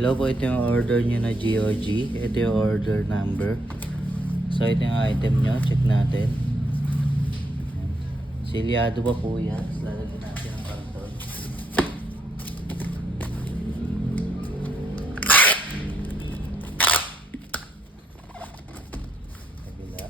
Hello po, ito yung order nyo na GOG. Ito yung order number. So ito yung item nyo. Check natin. Silyado pa po yan. Lalagyan natin ang karton. Kabila.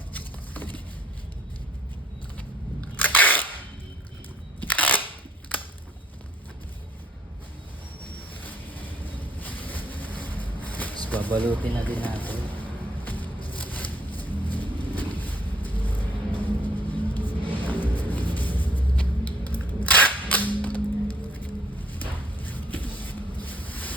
Babalutin na din natin.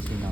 Sino?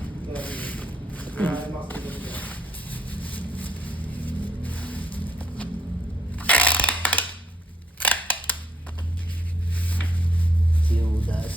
Si Udas.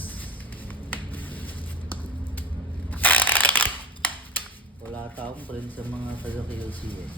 Wala taong friend sa mga taga KLC eh.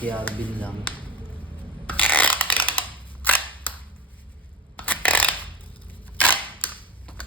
Si Arvin lang.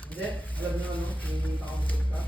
Hindi, alam nyo ano, may nakamusot ka.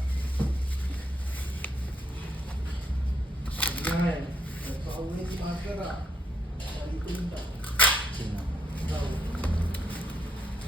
Hindi nga yan. Nagpakaunay si Master ah. Nalitin ka. Sino? Ikaw.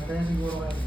Kaya siguro kayo.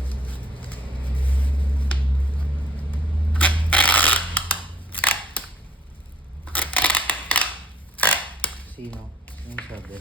Sino? Yung sabi?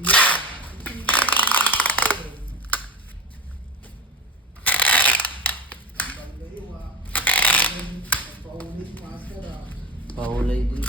Sige. Paulay din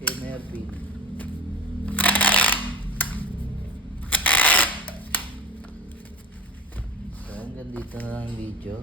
kay Mervin. So hanggang dito na lang ang video.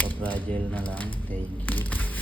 Pa-fragile na lang. Thank you.